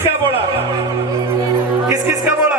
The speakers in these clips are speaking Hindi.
किसका बोला? किसका बोला?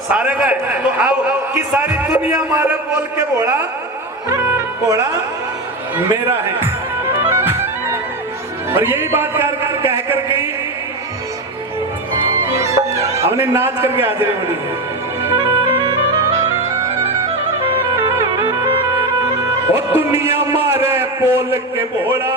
सारे का है। तो आओ कि सारी दुनिया मारे बोल के बोला बोला मेरा है। और यही बात कह करके हमने नाच करके हाजिरी बनी। और दुनिया मारे बोल के बोला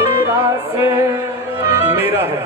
मेरा से मेरा है,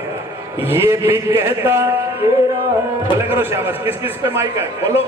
ये भी कहता मेरा है। बोले करो शाबाश। किस पे माइक है? बोलो।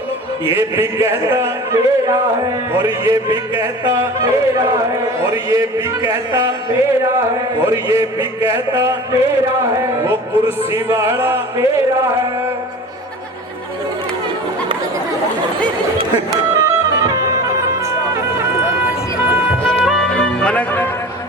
ये भी कहता मेरा है, और ये भी कहता मेरा है, और ये भी कहता मेरा है, और ये भी कहता मेरा है, वो कुर्सी वाला मेरा है।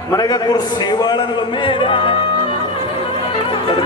मैंने कहा कुर्सी वाला को मेरा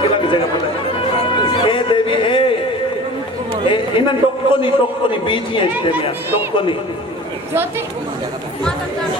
लग जगह पता ए देवी ए इन्हें टोको नहीं बीच ही है टोको नहीं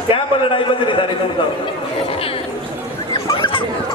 क्या पर लड़ाई बज रही सारी तुम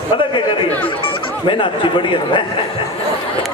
पता क्या कर रही है? मैं नाची बढ़िया है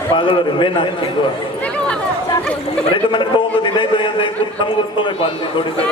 पागल हो रही मैं नाची को अरे तो मैंने टोक दी नहीं तो तुम गुस्सों में बात दी थोड़ी देर।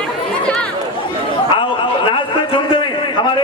आओ नाचते झूमते हुए हमारे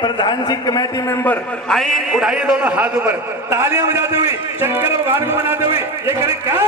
प्रधान जी कमेटी मेंबर आइए, उठाइए दोनों हाथ ऊपर, तालियां बजाते हुए शंकर भगवान को मनाते हुए ये करे क्या?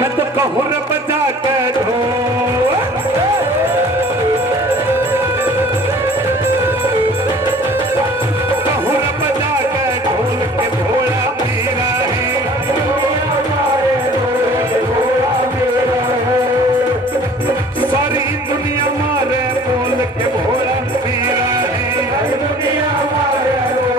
मैं तो कहूँ रे बजा के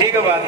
ठीक है बात।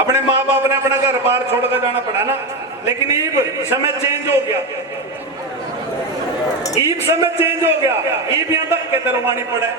अपने माँ बाप ने अपना घर बाहर छोड़कर जाना पड़ा ना, लेकिन ईब समय चेंज हो गया। ईब समय चेंज हो गया। ईब यहाँ तक कहते रोमानी पड़ा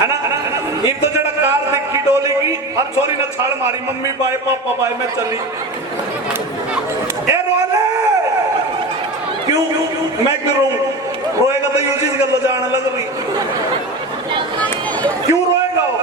है ना। ईब तो जरा कार देखी डोली की और छोरी ने छाड़ मारी, मम्मी बाय पापा बाय मैं चली। ए रोले क्यों? मैं क्यों रोऊं? रोएगा तो ये चीज कर लो, जाने लग रही। क्यों रोएगा वो?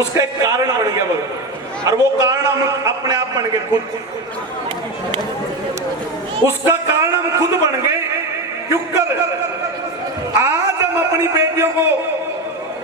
उसका एक कारण बन गया वो, और वो कारण हम अपने आप बन गए खुद। उसका कारण हम खुद बन गए। क्यों कर आज हम अपनी बेटियों को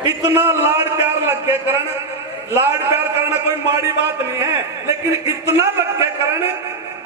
इतना लाड प्यार लग के करन लाड प्यार करना कोई माड़ी बात नहीं है, लेकिन इतना लग के करने।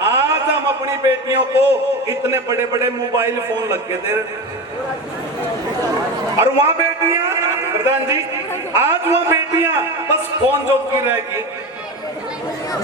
आज हम अपनी बेटियों को इतने बड़े बड़े मोबाइल फोन लग के दे रहे, और वहां बेटियां, प्रधान जी, आज वहां बेटियां बस फोन जो की रहेगी।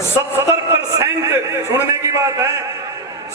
70% सुनने की बात है,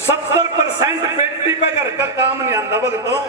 70% बेटी पे घर का काम नहीं आंदा भगतों।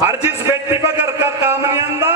हर जिस बेटी पे घर का काम नहीं आंदा,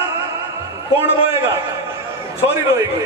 कौन रोएगा? छोरी रोएगी,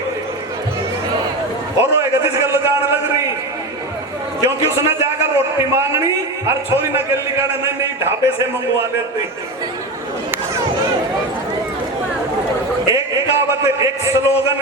और रोएगा जिस गल जान लग रही, क्योंकि उसने जाकर रोटी मांगनी और छोरी ने गल निकाला नहीं ढाबे से मंगवा लेते। एक कहावत, एक स्लोगन,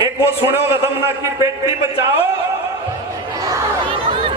एक वो सुने होगा तुमने कि बेटी बचाओ,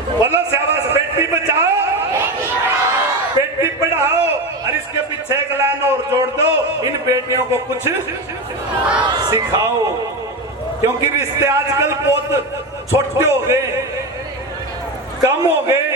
बोलो शाबाश, बेटी बचाओ बेटी पढ़ाओ, और इसके पीछे एक लाइन और जोड़ दो, इन बेटियों को कुछ सिखाओ, क्योंकि रिश्ते आजकल बहुत छोटे हो गए, कम हो गए।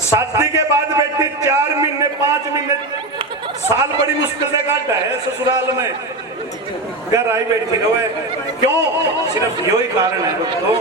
शादी के बाद बेटी 4 महीने 5 महीने साल बड़ी मुश्किल से काटता है ससुराल में, घर आई बैठी रहे। क्यों? सिर्फ यही कारण है दोस्तों,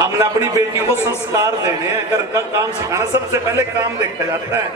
हमने अपनी बेटियों को संस्कार देने हैं, घर का काम सिखाना। सबसे पहले काम देखा जाता है,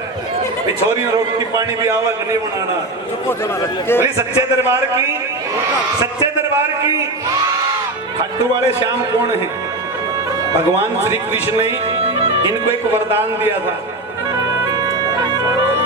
छोरी रोटी पानी भी आवा नहीं बनाना। बोली सच्चे दरबार की, सच्चे दरबार की। खाटू वाले श्याम कौन है? भगवान श्री कृष्ण ने इनको एक वरदान दिया था।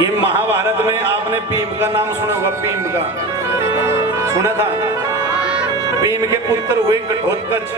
ये महाभारत में आपने भीम का नाम सुना होगा, भीम का सुना था। भीम के पुत्र हुए घटोत्कच,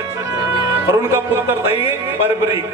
और उनका पुत्र था ये बर्बरीक,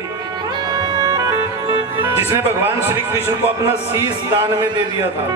जिसने भगवान श्री कृष्ण को अपना शीश दान में दे दिया था।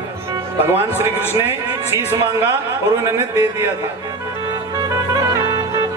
भगवान श्री कृष्ण ने शीश मांगा और उन्होंने दे दिया था।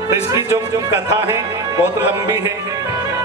तो इसकी जो कथा है बहुत लंबी है,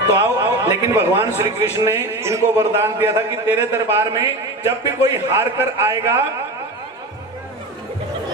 तो आओ। लेकिन भगवान श्री कृष्ण ने इनको वरदान दिया था कि तेरे दरबार में जब भी कोई हार कर आएगा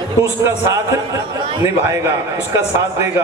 तो उसका साथ निभाएगा, उसका साथ देगा,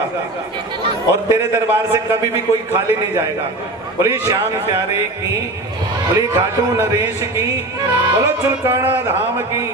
और तेरे दरबार से कभी भी कोई खाली नहीं जाएगा। बोलिए श्याम प्यारे की, बोलिए खाटू नरेश की, बोलो चुलकाना धाम की।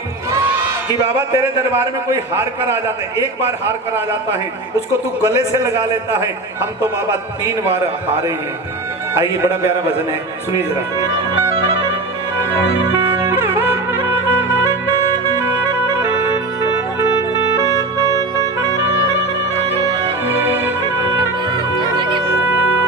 कि बाबा तेरे दरबार में कोई हार कर आ जाता है, एक बार हार कर आ जाता है, उसको तू गले से लगा लेता है। हम तो बाबा 3 बार हारे हैं। आइए, बड़ा प्यारा भजन है, सुनिए जरा।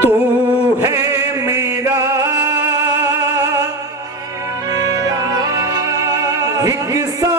तू है मेरा हिस्सा,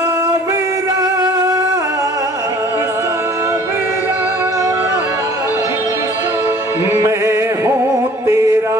मैं हूँ तेरा,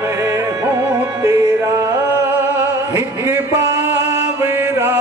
मैं हूँ तेरा हिक बावरा,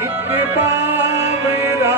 हिक बावरा।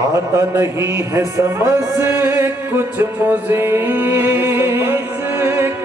आता नहीं है समझ कुछ मुझे,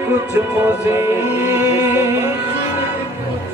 कुछ मुझे।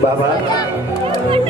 बाबा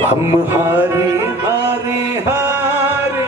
हम हारे हारे हारे,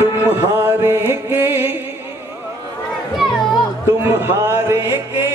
तुम्हारे के, तुम्हारे के।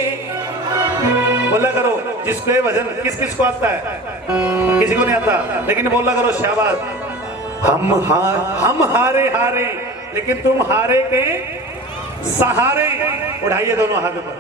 बोला करो जिसको ये भजन, किस किस को आता है? किसी को नहीं आता, लेकिन बोला करो शाबाश। हम हारे हारे, लेकिन तुम हारे के सहारे। उठाइए दोनों हाथ ऊपर,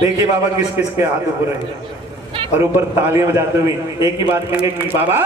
देखिए बाबा किस किस के हाथ ऊपर है, और ऊपर तालियां बजाते हुए एक ही बात कहेंगे कि बाबा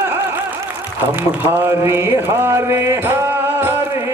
हम हारे हारे हारे,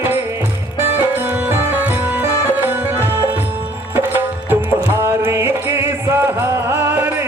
तुम्हारे के सहारे।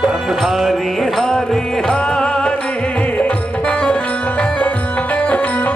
हम हारे हारे हारे,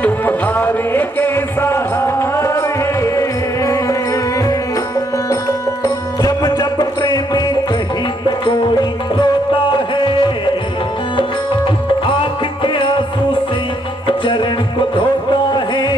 तुम्हारे के सहारे। जब जब प्रेमी कहीं पे कोई रोता है, आँख के आंसू से चरण को धोता है।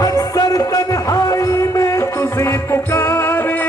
अक्सर तन्हाई में तुझे पुकारे,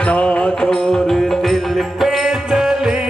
नाजोर दिल पे चले।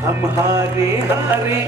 हम हारे हारे,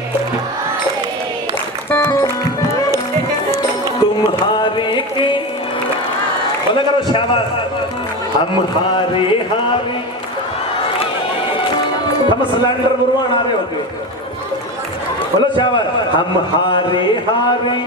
तुम्हारे के बोला करो शाबाश। हम हारे हारे, हम सिलेंडर बुरवान आ रहे होते, बोलो शाबाश। हम हारे हारे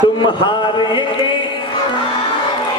तुम हारेंगे,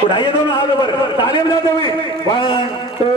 उठाइए दोनों हाथ ऊपर, तालियां बजाते हुए 1 2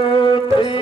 3।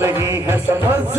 नहीं है समझ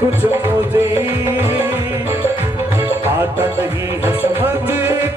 कुछ मुझे, आता नहीं है समझ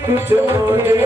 कुछ मुझे।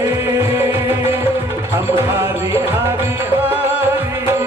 हम हारे हारे हारे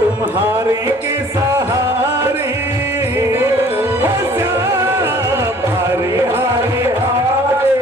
तुम हारे के सहारे, हारे हारे हारे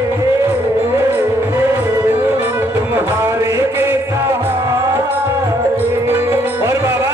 तुम हारे के सहारे। और बाबा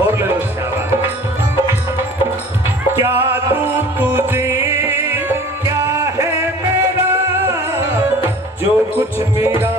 और ले लो शाबाश। क्या तू तुझे क्या है मेरा, जो कुछ मेरा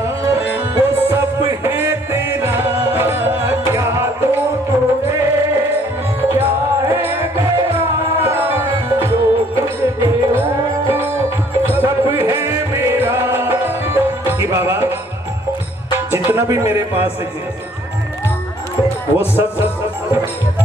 वो सब है तेरा। क्या तू तुझे क्या है मेरा, जो कुछ मेरा सब है मेरा। कि बाबा जितना भी मेरे पास है वो सब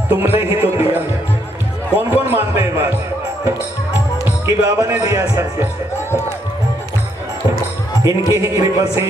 तुमने ही तो दिया। कौन कौन मानते हैं बात कि बाबा ने दिया सब, इनकी ही कृपा से।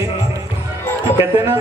कहते ना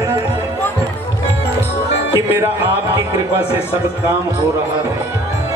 कि मेरा आपकी कृपा से सब काम हो रहा है,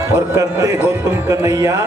और करते हो तुम कन्हैया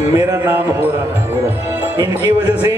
मेरा नाम हो रहा है। इनकी वजह से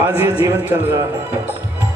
आज ये जीवन चल रहा है।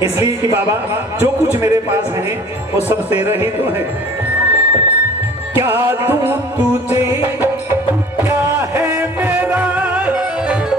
इसलिए कि बाबा जो कुछ मेरे पास है वो सब तेरा ही तो है। क्या तू तुझे क्या है मेरा,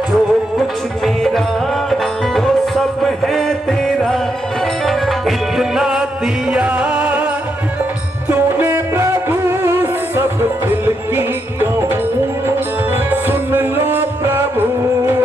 जो कुछ मेरा वो सब है तेरा। इतना दिया तूने प्रभु सब दिल की कहूँ, सुन लो प्रभु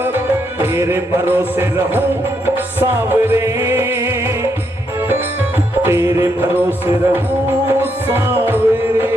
अब तेरे भरोसे रहूं सावरे, तेरे भरोसे रहूं सावरे।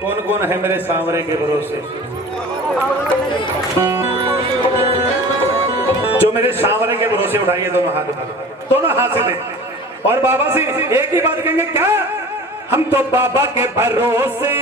कौन कौन है मेरे सांवरे के भरोसे, जो मेरे सांवरे के भरोसे उठाइए दोनों हाथ, दोनों हाथ से दे। और बाबा से एक ही बात कहेंगे, क्या हम तो बाबा के भरोसे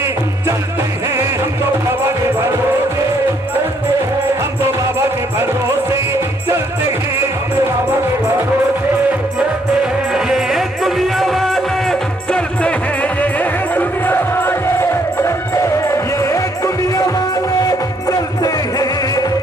चलते हैं, हम तो बाबा के भरोसे चलते हैं, हम तो बाबा के भरोसे चलते हैं, हम तो बाबा के भरोसे चलते हैं। ये दुनिया वाले चलते हैं, ये दुनिया वाले चलते हैं, ये दुनिया वाले चलते हैं,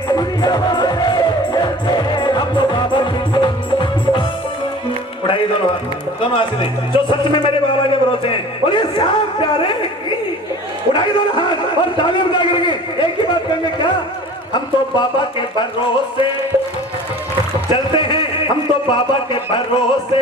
दुनिया वाले चलते हैं। हम तो बाबा के उठाइए दोनों हाथ से, जो सच में मेरे बाबा के भरोसे हैं। बोलिए श्याम प्यारे की। उठाइए दोनों हाथ और तालियां बजा के एक ही बात कहेंगे, क्या हम तो बाबा के भरोसे चलते हैं, हम तो बाबा के भरोसे।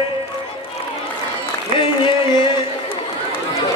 ये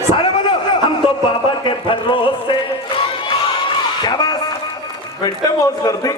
सारे बोलो, हम तो बाबा के भरोसे। क्या बात, बेटे मौज कर दी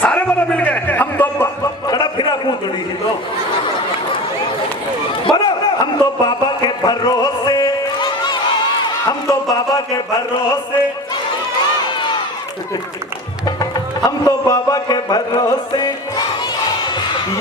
सारे बड़ा मिल गए हम तो बड़ा फिरा पूछड़ी ही तो बड़ा हम तो बाबा के भरोसे हम तो बाबा के भरोसे हम तो बाबा के भरोसे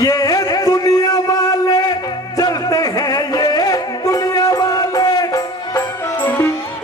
ये दुनिया वाले चलते हैं ये दुनिया वाले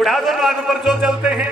उठा दो नाद पर जो चलते हैं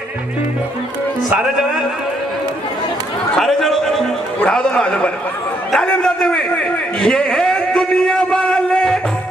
सारे जने उठा दो नाद पर ताली बजाते हुए ये दुनिया वाले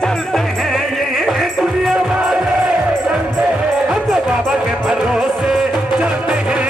चलते हैं ये दुनिया वाले चलते हैं हम तो बाबा के भरोसे चलते हैं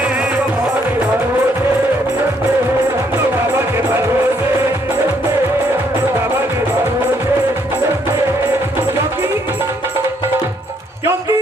क्योंकि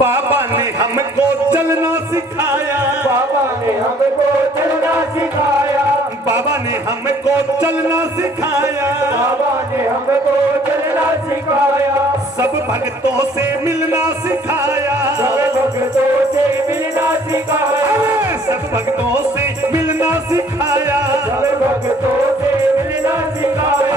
बाबा ने हमको चलना सिखाया बाबा ने हमको चलना सिखाया बाबा ने हमको चलना सिखाया बाबा ने हमको चलना सिखाया सब भक्तों से मिलना सिखाया सब भक्तों से मिलना सिखाया सब भक्तों से मिलना सिखाया सब भक्तों से मिलना सिखाया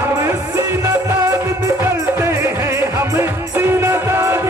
हम सीना तान निकलते हैं हम सीना तान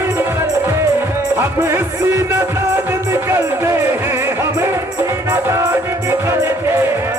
हमें सीना तान निकलते हैं हमें सीना तान निकलते हैं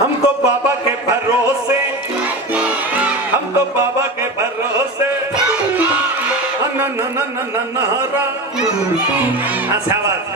हमको बाबा के भरोसे हम तो बाबा के भरोसे न न न न न नहरा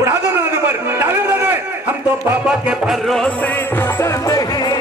उड़ा दो ना ऊपर डाले डाले हम तो बाबा के भरोसे चलते हैं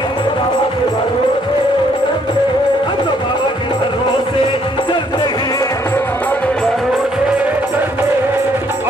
हम तो बाबा के भरोसे चलते हैं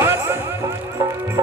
और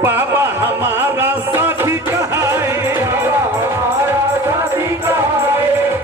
बाबा हमारा साथी कहाए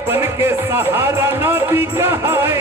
बन के सहारा नाती कहाए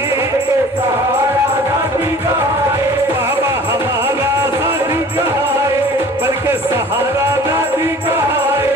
बाबा हमारा साथी कहाए बन के सहारा नाती कहाए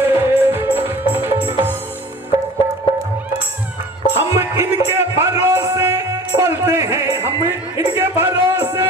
हम इनके भरोसे पलते हैं हम इनके भरोसे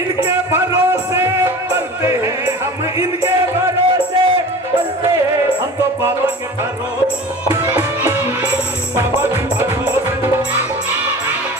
इनके भरोसे पलते हैं हम इनके भरोसे पलते हैं हम तो बाबा के भरोसे बाबा के भरोसे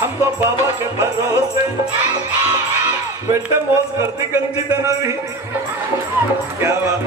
हम तो बाबा के भरोसे बेटे मौज करती गंजी देना भी क्या बात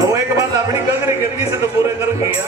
वो एक बात अपनी गगरी गिरनी से तो पूरे कर गया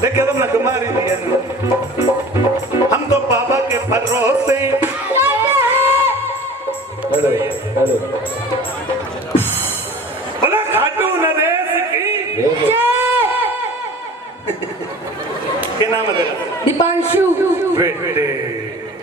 देखिए तुमने कुमारी दिया हम तो बाबा के भरोसे बोला खाटू नरेश की क्या नाम है तेरा दीपांशु बेटे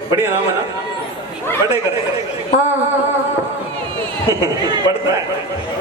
बढ़िया नाम है ना पढ़ाई कर हाँ पढ़ता है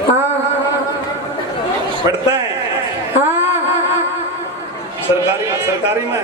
हाँ पढ़ता है हाँ सरकारी में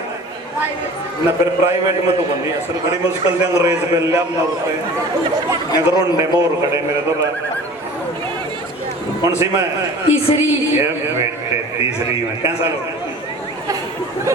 ना फिर प्राइवेट में तो बनी सर बड़ी मुश्किल से अंग्रेज पे लिया अपना रुपए रोंडे मोर खड़े मेरे तो कौन सी में तीसरी ये बेटे तीसरी में कैसा लोग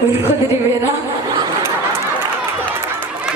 मेरे को तेरी मेरा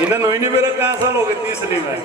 इन्हें नोइनी मेरा कैसा लोग तीसरी में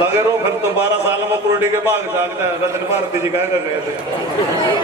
लगे रो फिर तो 12 साल में पुरोटी के भाग जागता है रतन भारती जी क्या कर रहे थे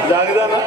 जागदा ना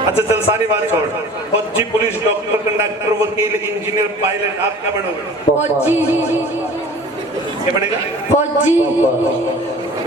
अच्छा चल सारी बात छोड़ फौजी पुलिस डॉक्टर कंडक्टर वकील इंजीनियर पायलट आप क्या बनोगे फौजी क्या बनेगा फौजी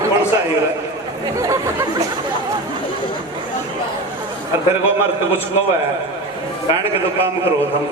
कौन सा हीरो है और तेरे को मर्द कुछ लो है कांड के तो काम करो तुम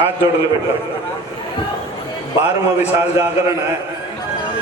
हाथ जोड़ ले बेटा 12वां विशाल जागरण है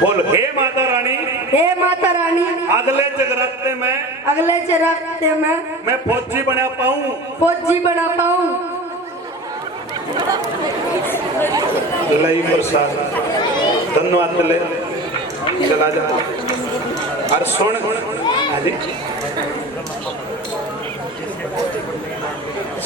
बोल हे माता रानी अगले जगराते में मैं फौजी बना पाऊं लई प्रसाद धन्यवाद ले चला जा और सुन आदि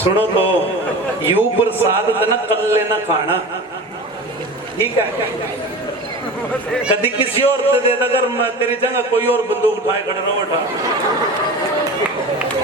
सुनो तो यू प्रसाद तना कल लेना खाना ठीक है कभी किसी और से दे अगर मैं तेरी जगह कोई और बंदूक उठाए खड़ा रहो उठा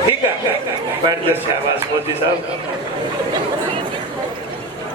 ठीक ठीक है बैठ जा शाबाश मोदी साहब।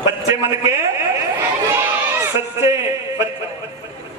बच्चे मन के सच्चे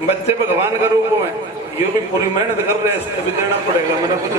बच्चे भगवान का रूप में, ये भी पूरी मेहनत कर रहे हैं, इससे भी देना पड़ेगा मेरा कुछ।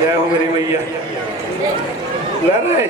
जय हो मेरी मैया। लड़ रहे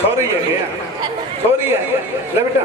छोरी है क्या, छोरी है ले बेटा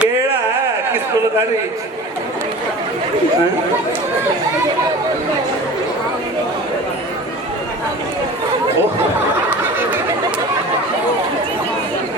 केड़ा है किसको लगा रही।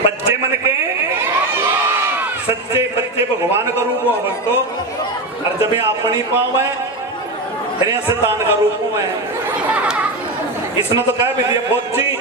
बच्चे मन के सच्चे बच्चे भगवान का रूप हो भक्तो, और जब ये अपनी पाव है फिर शैतान का रूप है। इसने तो कह भी दिया फौजी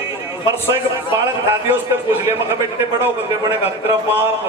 परसों एक बालक उठा दिया, उसने पूछ लिया मैं बेटे बड़ा होकर बनेगा तेरा बाप।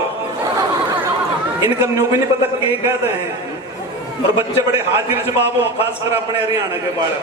इनका न्यू भी नहीं पता क्या कहते हैं, और बच्चे बड़े हाजिर जवाब हो, खासकर अपने हरियाणा के बालक।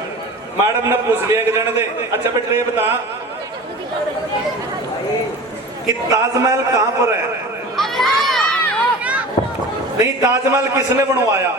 मैडम ने पूछ लिया कि जाने दे अच्छा बेटे ये बता कि ताजमहल कहां पर है। नहीं ताजमहल किसने बनवाया,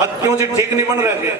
अब क्यों जी ठीक नहीं बन रहे।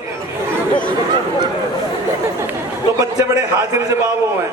तो बच्चे बड़े हाजिर जवाब हुए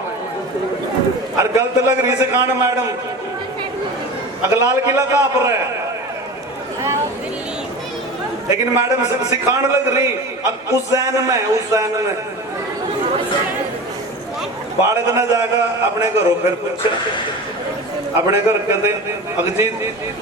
और गलत लग रही से कान मैडम अगलाल किला कहां पर है, लेकिन मैडम सिखाने लग रही अब उज्जैन में। उज्जैन में बालक न जाएगा अपने घरों, फिर पूछा अपने घर कहते अगजी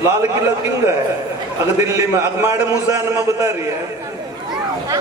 लाल किला किंग है अग दिल्ली में, अग मैडम उज्जैन में बता रही है।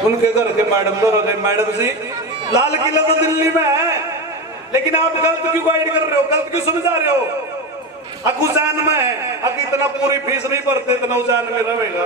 उनके घर के मैडम तो रहे मैडम जी लाल किला तो दिल्ली में है, लेकिन आप गलत क्यों गाइड कर रहे हो, गलत क्यों समझा रहे हो। अग उज्जैन में है, अग इतना पूरी फीस नहीं भरते इतना उज्जैन में रहेगा,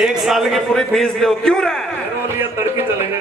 1 साल की पूरी फीस दो क्यों रहे रो लिया तड़की चलेंगे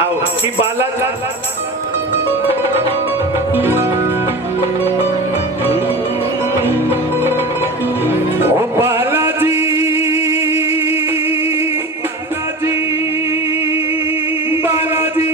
आओ कि बाला ओ बालाजी बालाजी बालाजी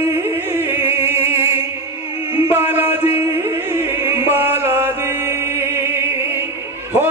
बालाजी बालाजी हो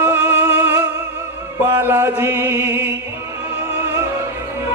बालाजी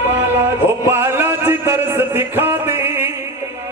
बालाजी हो बालाजी तरस दिखा दे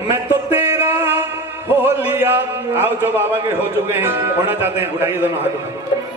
मैं तो तेरा हो लिया। आओ जो बाबा के हो चुके हैं होना चाहते हैं उठाइए दोनों हाथ,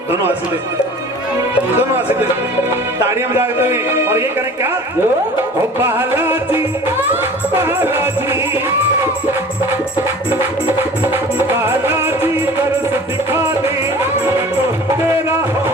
दोनों हाथ सीधे, दोनों हाथ सीधे ताड़ियां बजाते हुए और ये करें क्या हो बालाजी बालाजी बालाजी तरस दिखा दे मैं तो तेरा हो।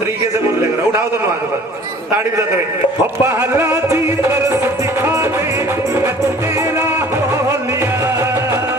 तरीके से बोल लेगा उठाओ दोनों हाथ पर ताड़ी बजाते हुए हो बालाजी तरस दिखा दे मैं तो तेरा हो लिया।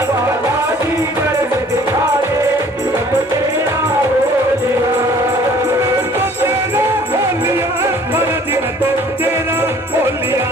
बालाजी तरस दिखा दे मैं तो तेरा हो लिया। तो तेरा हो लिया बालाजी मैं तो तेरा हो लिया।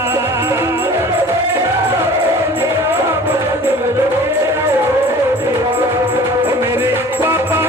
मेरे पापा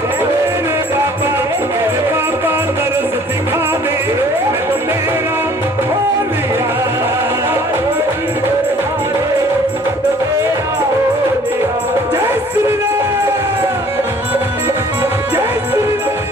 तरस दिखा दे मैं तो तेरा हो लिया। जय श्री राम जय श्री राम।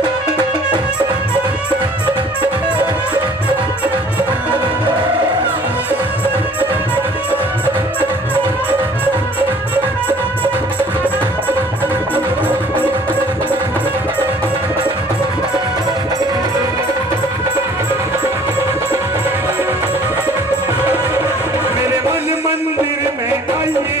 मंदिर में आइए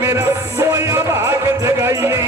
मेरा सोया भाग जगाइए।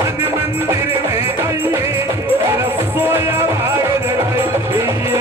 मन मंदिर में आइए मेरा सोया भाग जगाइए।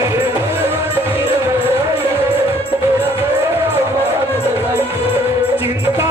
चिंता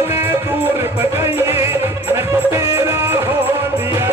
ने दूर भगाइए मैं तो तेरा हो लिया।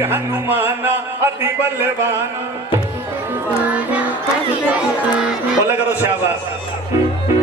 वीर हनुमान अति बलवान। बोले करो शाबाश।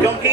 क्योंकि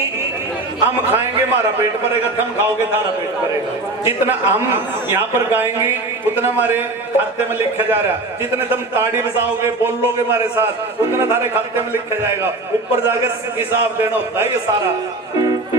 हम खाएंगे हमारा पेट भरेगा, तुम खाओगे तारा पेट भरेगा। जितना हम यहाँ पर गाएंगे उतना हमारे खाते में लिखा जा रहा है। जितने तुम ताड़ी बजाओगे बोलोगे हमारे साथ उतना थारे खाते में लिखा जाएगा। ऊपर जाके हिसाब देना होता है, ये सारा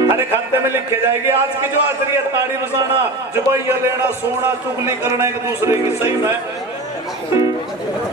हरे खाते में लिखे जाएगी। आज की जो हाजरी है ताड़ी बजाना, जुबैया लेना, सोना चुगली करना एक दूसरे की, सही में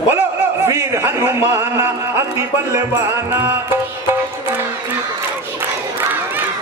बोलो वीर हनुमान अति बलवाना।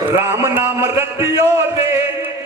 राम नाम रटियो रे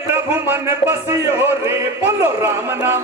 प्रभु मन बसियो रे। बोलो राम नाम।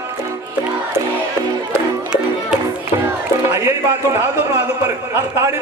यही बात उठा दो ना ऊपर और ताड़ी।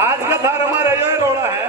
आज का थार हमारा यही रोड़ा है,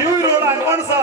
यूं ही रोड़ा है। कौन सा?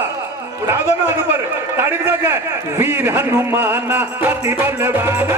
उठा दो ना ऊपर ताड़ी बजा के। वीर हनुमान अति बलवान,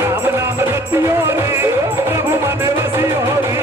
राम नाम रटियो रे प्रभु मन बसियो रे।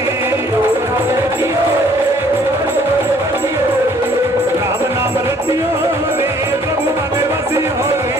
राम नाम रटियो रे प्रभु मन बसियो रे।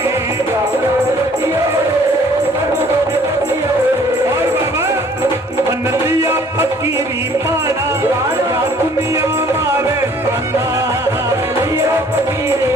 और बाबा मन लिया फकीरी पाना, दुनिया मारे पाना। लिया फकीरी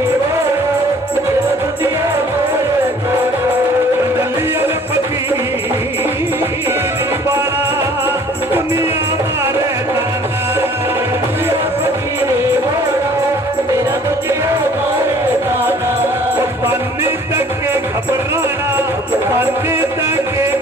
घबराना,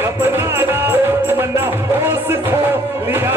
घबराना मन होश खो लिया।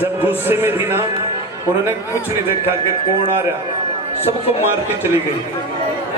जब गुस्से में थी ना, उन्होंने कुछ नहीं देखा कि कौन आ रहा, सबको मारती चली गई।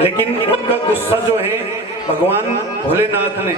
लेकिन उनका गुस्सा जो है भगवान भोलेनाथ ने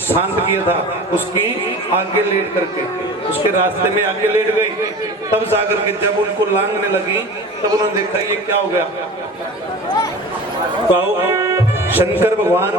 शांत किया था, उसकी आगे लेट करके उसके रास्ते में आगे लेट गई। तब जाकर के जब उनको लांघने लगी तब उन्होंने देखा ये क्या हो गया। तो शंकर भगवान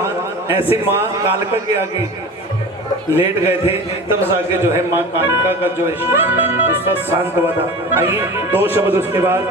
ऐसी माँ कालिका के आगे लेट गए थे, तब जाके जो है माँ कालिका का जो है उसका शांत हुआ था। आइए दो शब्द उसके बाद।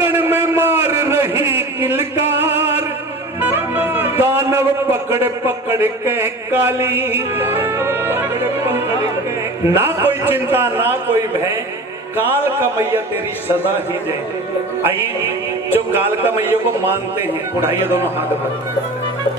रण में मार रही किलकार, दानव पकड़ पकड़ के काली। ना कोई चिंता ना कोई भय, काल का मैया तेरी सदा ही जय। आइए जो काल का मैया को मानते हैं उठाइए दोनों हाथ पर,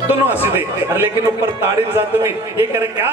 दोनों हंसी दे, लेकिन ऊपर ताड़ी बजाते हुए ये करे क्या।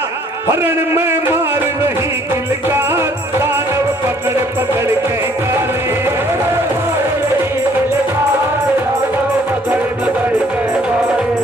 हरण में मार रही किलकार, दानव पकड़ पकड़ के काली।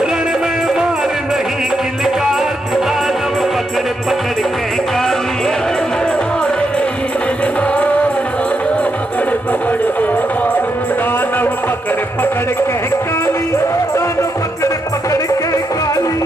रण में मार रही किलकार, दानव पकड़ पकड़ के काली। दानव पकड़ पकड़ के काली, दानव पकड़ पकड़ के काली।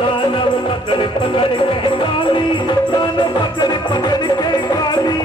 दानव पकड़ पकड़ के काली, दानव पकड़ पकड़ के काली।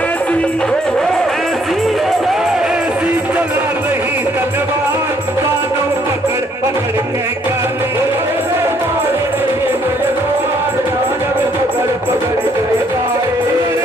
ऐसी ऐसी ऐसी चला रही तलवार, दानव पकड़ पकड़ के काली।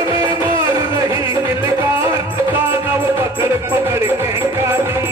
में मार रही किलकार, दानव पकड़ पकड़ के काली।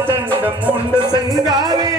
चंड मुंड सिंगारे।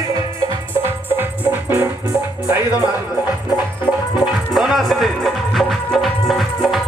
दोनों सीधे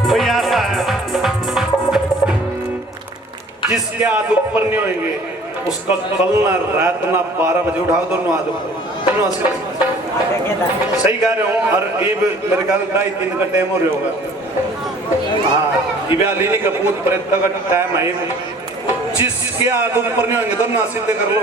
कोई ऐसा है जिसके हाथ ऊपर नहीं होंगे उसका कल ना रात ना 12 बजे उठाओ दोनों हाथ ऊपर, दोनों सीधे। सही कह रहे हो। और ये मेरे ख्याल 2.5-3 का टाइम हो रहा होगा। हाँ ये लेने का पूत प्रयत्न का टाइम है। जिसके हाथ ऊपर नहीं होंगे तो ना सीधे कर लो।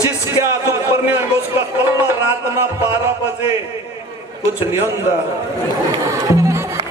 जिसके हाथ ऊपर नहीं होंगे उसका कल रात ना 12 बजे कुछ नहीं होता।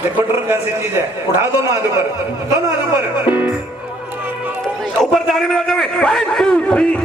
देखो डर कैसी चीज है। उठा दो ना ऊपर, दो ना ऊपर, ऊपर जाने में जाते हुए 1 2 3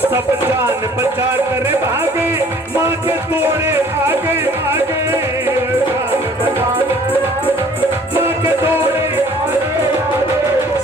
सब जान बचा कर भागे, माँ के तोड़े आगे आगे। माँ के तोड़े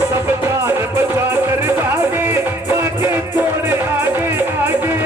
सब जान बचा कर भागे, माँ के तोड़े आगे आगे।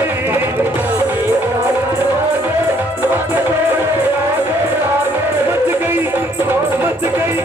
मच गई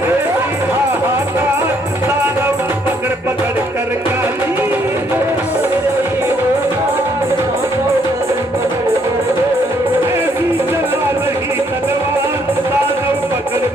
हाहाकार, तारव पकड़ पकड़ कर काली।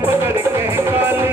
पकड़ के काली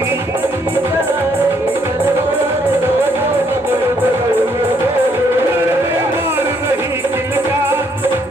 मार रही किलका,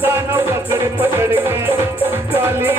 दानव पकड़ पकड़ के काली।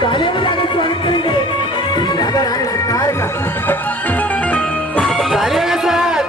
तालियां बजा के स्वागत करेंगे राधा रानी सरकार का। तालियों के साथ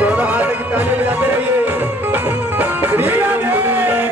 दोनों हाथों की तालियां बजाते रहिए।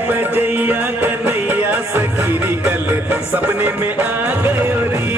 बजैया कन्हैया सखीरी कल सपने में आ गयो री।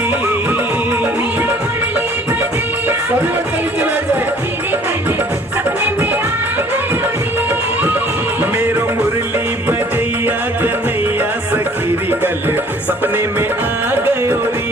सभी बच्चे नीचे बैठ जाए। मेरो मुरली बजैया कन्हैया सखीरी कल सपने में आ गयो री।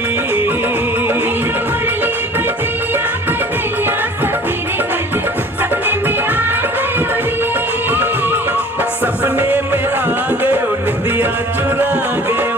सपने में आ गयो निंदिया चुरा गयो।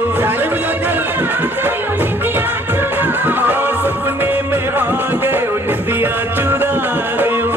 हाँ सपने में आ गयो निंदिया चुरा गयो।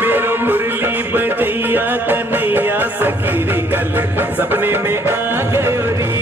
मेरो मुरली बजैया कन्हैया सखीरी कल सपने में आ गयो री।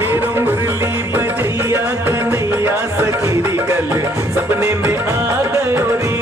मेरो मुरली बजैया कन्हैया सखीरी कल सपने में आ गयो री।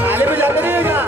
तालियां बजाते रहिएगा।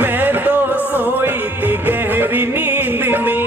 मैं तो सोई थी गहरी नींद में।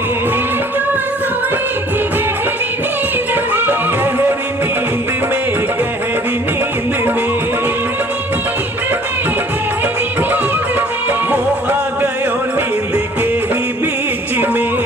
गहरी नींद में गहरी नींद में वो आ गयो नींद के ही बीच में।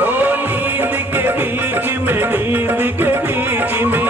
ओ नींद के बीच में नींद के बीच में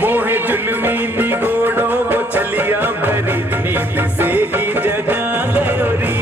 मोहे जुल्मी निगोड़ो वो छलिया भरी नींद से ही जगा गयो री।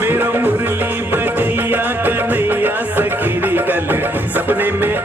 मेरा मुरली बजैया कन्हैया सखीरी कल सपने में आ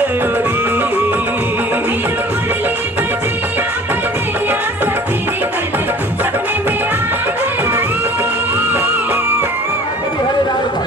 गयो री। हरे राम का।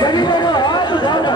सभी लोगों हाथ उठाना।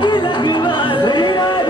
श्री राधे।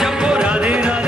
जपो राधे राधे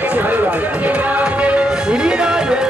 की हरिलाल श्री राधे।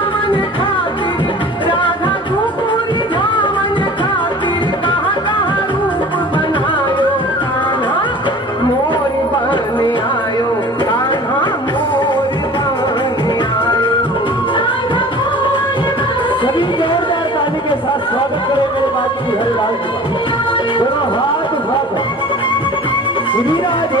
श्री राधे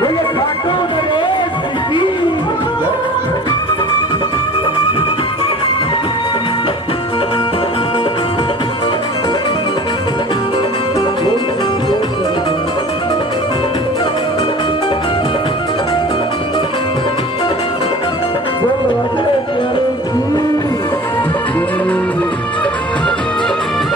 बोले खाटो नरेश की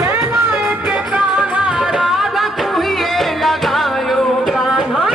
सेनाए के कान्हा राधा तू ही ये लगायो कान्हा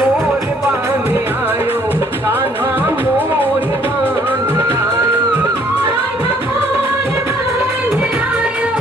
मोर बांध आयो कान्हा मोर बांध आयो कान्हा मोर बांध आयो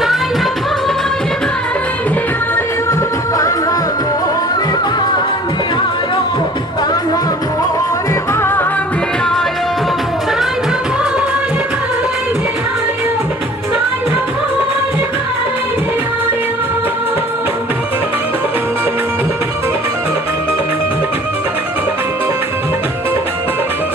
कान्हा मोर बांध आयो कान्हा मोर बांध आयो कान्हा मोर बांध आयो कान्हा मोर बांध आयो कान्हा मोर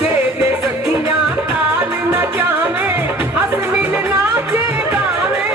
दे दे सखियां ताल न जावे हंस मिल नाचे गावे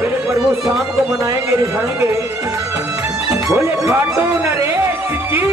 मेरे प्रभु शाम को मनाएंगे रिझाएंगे बोले खाटू नरेश की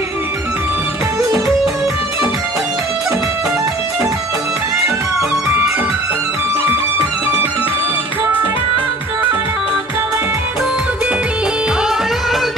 काला काला कवे गुजरी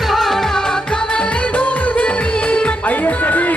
काला कवे गुजरी आइए सभी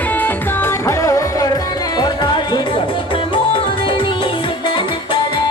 खड़े होकर और नाच झूमकर मोरनी रुदन करे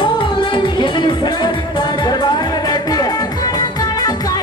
मोरनी कितनी संगत दरबार में बैठी है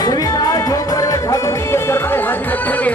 सभी नाच झूमकर भगवान के चरण में हाजिर रखेंगे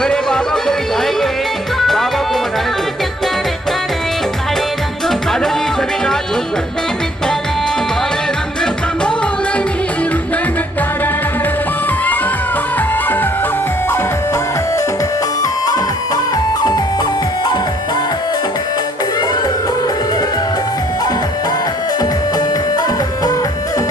मेरे बाबा को रिझाएंगे बाबा को मनाएंगे चक्कर करे काले रंग आजा जी सभी नाच झूमकर रुदन करे काले रंग मोरनी रुदन करे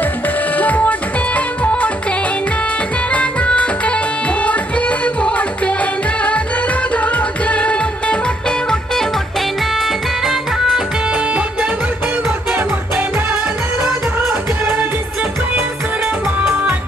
मोटे मोटे नैन लगा के मोटे मोटे नैन लगा के मोटे मोटे मोटे नैन लगा के मोटे मोटे मोटे मोटे नैन लगा के जिस पे सुरमा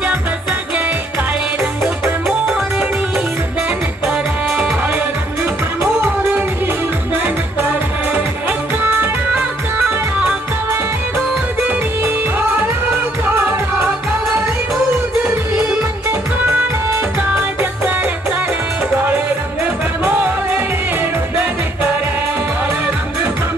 जब सजे काले रंग पे मोरनी रुदन करे काले रंग पे मोरनी रुदन करे काला काला कवे गुजरी काला काला कवे गुजरी मत काले का चक्कर करे काले रंग पे मोरनी रुदन करे काले रंग पे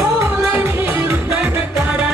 मोरनी रुदन करे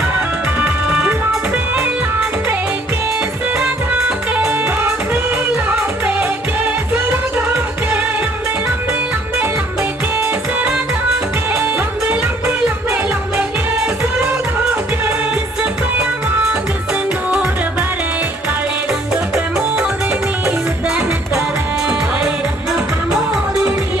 लापे लापे केस लगा के लापे लापे केस लगा के लंबे लंबे लंबे लंबे केस लगा के लंबे लंबे लंबे लंबे केस लगा के जिस पे मांग सिंदूर भरे काले रंग पे मोरनी रुदन करे काले रंग पे मोरनी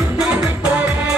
रुदन करे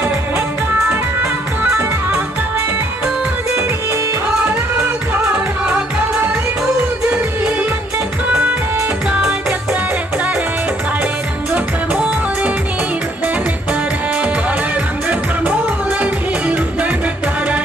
काला काला कवे गुजरी काला काला कवे गुजरी मत काले का चक्कर करे काले रंग पे मोरनी रुदन करे काले रंग पे मोरनी रुदन करे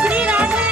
श्री राधे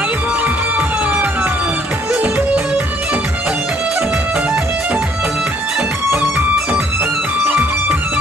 आई बोल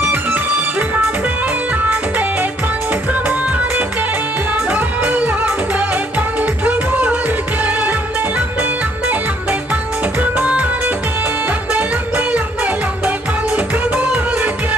लापे लापे पंख मार के लापे लापे पंख मार के लंबे लंबे लंबे लंबे पंख मार के लंबे लंबे लंबे लंबे पंख मार के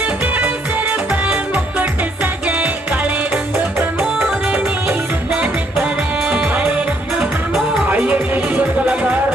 जिसके सिर पे मुकुट सजे काले रंग पे मोरनी रुदन करे काले रंग पे मोरनी आइए म्यूजिशियन कलाकार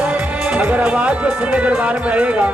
अगर आवाज को सुनने दरबार में आएगा